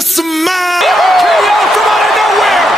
Yes, man! KO from out of nowhere!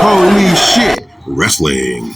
Holy shit, wrestling.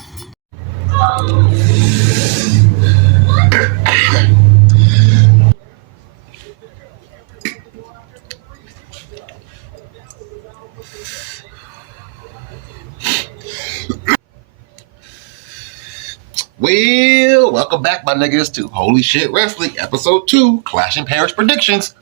Well, welcome back, my niggas, to Holy Shit Wrestling, Episode 2, Clash in Paris Predictions.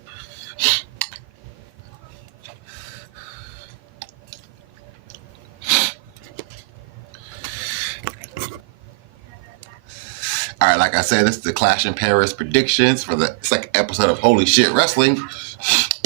All right, like I said, this is the Clash in Paris predictions for the second episode of Holy Shit Wrestling.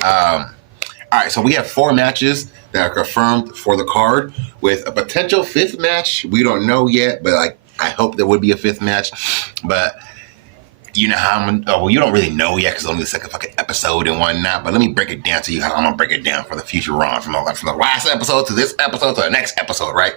All right, so we have 4 matches that are confirmed for the card with a potential 5th match. We don't know yet, but I hope there would be a 5th match. But you know how you don't really know yet because it's only the second fucking episode and whatnot. But let me break it down to you how I'm gonna break it down for the future run from the last episode to this episode to the next episode, right?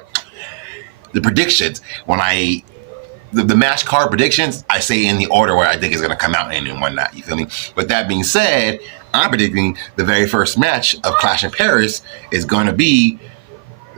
The predictions, the match card predictions, I say in the order where I think it's going to come out in and whatnot. You feel me? With that being said, I'm predicting the very first match of Clash in Paris is going to be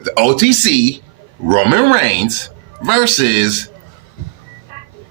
the OTC Roman Reigns versus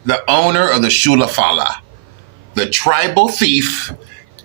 the owner of the Shula Fala, the tribal thief,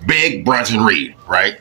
Big Bronson Reed, right?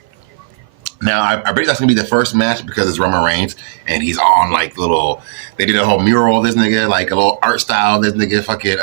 Now, I believe that's going to be the first match because it's Roman Reigns, and he's on, they did a whole mural of this nigga, a little art style of this nigga fucking,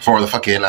for the fucking,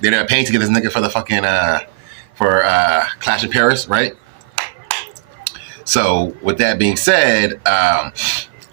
they did a painting of this nigga for the fucking, for Clash in Paris, right? So, with that being said,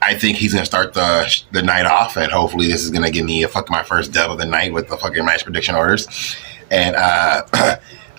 I think he's going to start the night off, and hopefully this is going to give me my first dub of the night with the fucking match prediction orders. And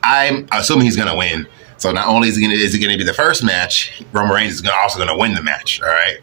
I'm assuming he's going to win. So not only is it going to be the first match, Roman Reigns is also going to win the match, all right?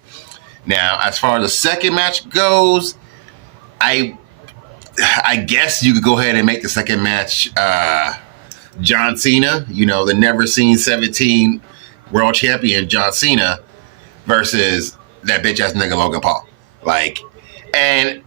Now, as far as the second match goes, I guess you could go ahead and make the second match John Cena, the never-seen 17 world champion John Cena versus that bitch-ass nigga Logan Paul. And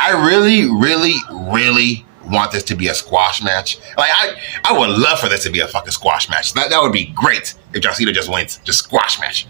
I really, really, really want this to be a squash match. I would love for this to be a fucking squash match. That would be great if John Cena just wins. Just squash match.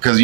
Because,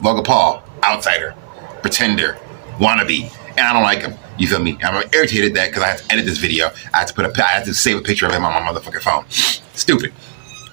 Logan Paul, outsider, pretender, wannabe, and I don't like him. You feel me? I'm irritated that because I have to edit this video. I have to save a picture of him on my motherfucking phone. Stupid.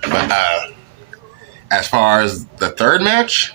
But as far as the third match,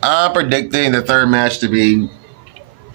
I'm predicting the third match to be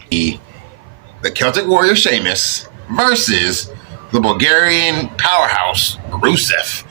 the Celtic Warrior Sheamus versus the Bulgarian powerhouse Rusev.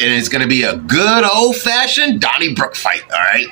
And it's going to be a good old-fashioned Donnybrook fight, all right?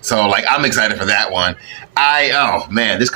So, I'm excited for that one. This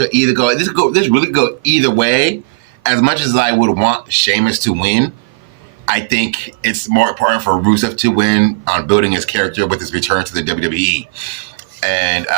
really go either way. As much as I would want Sheamus to win, I think it's more important for Rusev to win on building his character with his return to the WWE. And,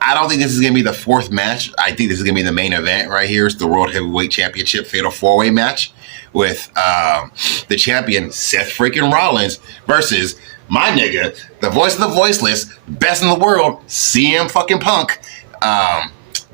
I don't think this is going to be the 4th match. I think this is going to be the main event right here. It's the World Heavyweight Championship Fatal 4-Way match with the champion, Seth freaking Rollins, versus my nigga, the voice of the voiceless, best in the world, CM fucking Punk,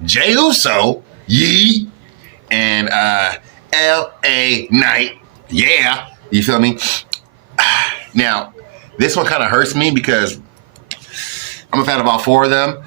Jey Uso, Yee, and L.A. Knight. Yeah. You feel me? Now, this one kind of hurts me because I'm a fan of all 4 of them.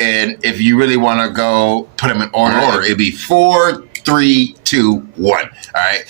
And if you really want to go put them in order, it'd be 4, 3, 2, 1. All right.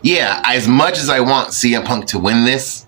Yeah, as much as I want CM Punk to win this,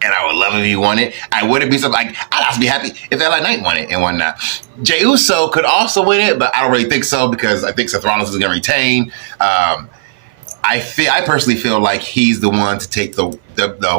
and I would love if he won it, I wouldn't be I'd also be happy if LA Knight won it and whatnot. Jey Uso could also win it, but I don't really think so because I think Seth Rollins is going to retain. I personally feel like he's the one to take the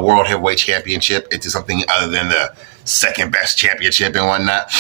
World Heavyweight Championship into something other than the second best championship and whatnot.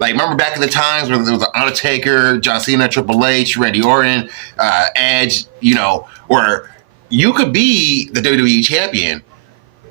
Remember back in the times where there was the Undertaker, John Cena, Triple H, Randy Orton, Edge, where you could be the WWE champion,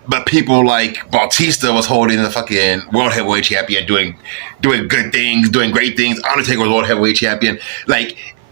but people like Bautista was holding the fucking World Heavyweight Champion, doing good things, doing great things. Undertaker was World Heavyweight Champion.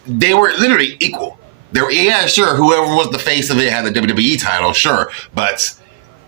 They were literally equal. Whoever was the face of it had the WWE title, sure, but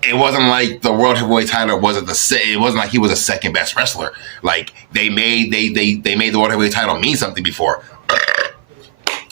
it wasn't like the World Heavyweight title wasn't it wasn't like he was a second best wrestler. Like they made the World Heavyweight title mean something before.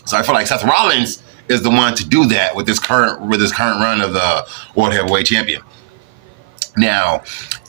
So I feel like Seth Rollins is the one to do that with this current run of the World Heavyweight Champion. Now,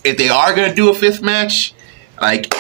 if they are going to do a fifth match, like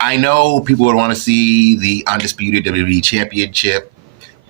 I know people would want to see the Undisputed WWE Championship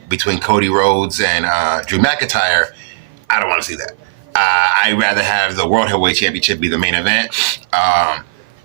between Cody Rhodes and Drew McIntyre. I don't want to see that. I'd rather have the World Heavyweight Championship be the main event.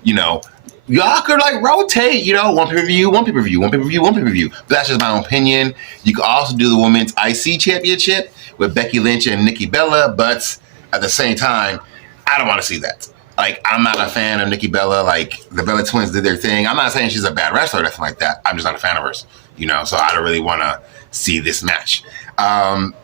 You know, y'all could like rotate, you know, one pay-per-view, one pay-per-view, one pay-per-view, one pay-per-view. But that's just my own opinion. You could also do the Women's IC Championship with Becky Lynch and Nikki Bella, but at the same time, I don't want to see that. Like, I'm not a fan of Nikki Bella. Like, the Bella Twins did their thing. I'm not saying she's a bad wrestler or anything like that. I'm just not a fan of hers, you know, so I don't really want to see this match.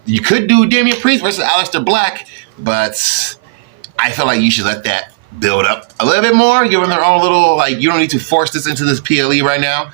You could do Damian Priest versus Aleister Black, but I feel like you should let that build up a little bit more, give them their own little, like, you don't need to force this into this PLE right now.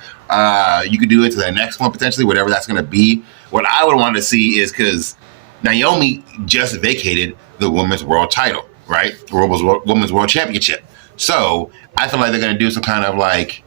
You could do it to the next one, potentially, whatever that's going to be. What I would want to see is, because Naomi just vacated the Women's World title, right? Women's World Championship. So I feel like they're going to do some kind of, like,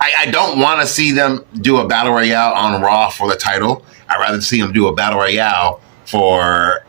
I don't want to see them do a Battle Royale on Raw for the title. I'd rather see them do a Battle Royale for,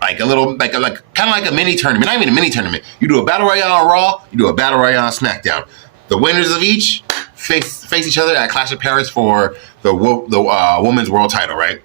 like a little, like kind of like a mini tournament, not even a mini tournament. You do a Battle Royale on Raw, you do a Battle Royale on SmackDown. The winners of each face each other at Clash of Paris for the Women's World title, right?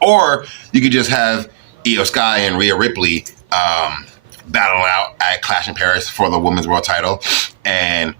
Or you could just have Iyo Sky and Rhea Ripley battle out at Clash in Paris for the Women's World title, and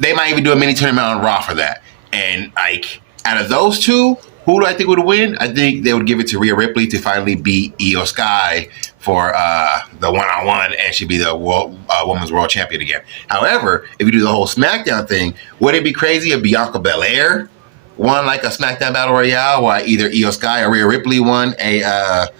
they might even do a mini tournament on Raw for that. And like, out of those two, who do I think would win? I think they would give it to Rhea Ripley to finally beat Iyo Sky for the one-on-one, and she'd be the Women's World Champion again. However, if you do the whole SmackDown thing, would it be crazy if Bianca Belair won like a SmackDown Battle Royale, while either Iyo Sky or Rhea Ripley won the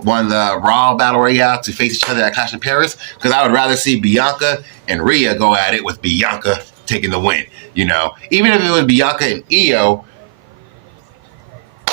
Raw Battle Royale to face each other at Clash in Paris? Because I would rather see Bianca and Rhea go at it with Bianca taking the win. You know, even if it was Bianca and Iyo,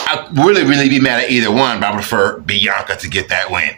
I'd really be mad at either one, but I prefer Bianca to get that win.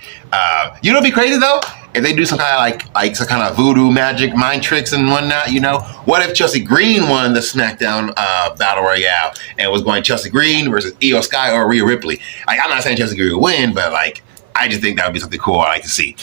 You know what'd be crazy though? If they do some kind of like some kind of voodoo magic, mind tricks and whatnot, you know? What if Chelsea Green won the SmackDown Battle Royale and it was going Chelsea Green versus Iyo Sky or Rhea Ripley? Like, I'm not saying Chelsea Green would win, but like, I just think that would be something cool I like to see.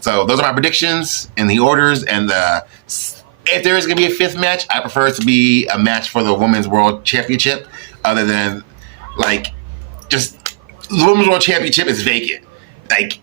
So those are my predictions and the orders, and if there is going to be a fifth match, I prefer it to be a match for the Women's World Championship, other than, like, just the Women's World Championship is vacant. Like,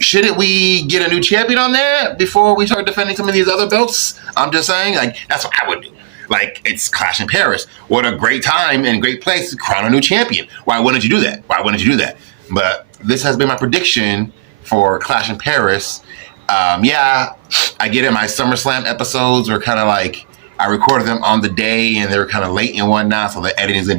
shouldn't we get a new champion on there before we start defending some of these other belts? I'm just saying, like, that's what I would do. Like, it's Clash in Paris. What a great time and great place to crown a new champion. Why wouldn't you do that? But this has been my prediction for Clash in Paris. Yeah, I get it. My SummerSlam episodes are kind of like, I recorded them on the day and they were kind of late and whatnot, so the editing is gonna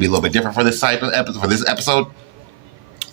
be a little bit different for this type of episode, for this episode.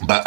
But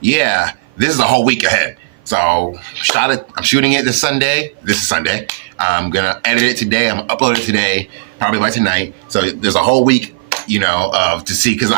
yeah, this is a whole week ahead. So I'm shooting it this Sunday. This is Sunday. I'm gonna edit it today. I'm gonna upload it today, probably by tonight. So there's a whole week, you know, to see, because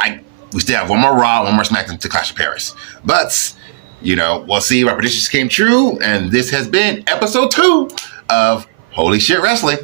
we still have one more Raw, one more SmackDown to Clash of Paris. But you know, we'll see if our predictions came true. And this has been episode 2 of Holy Shit Wrestling.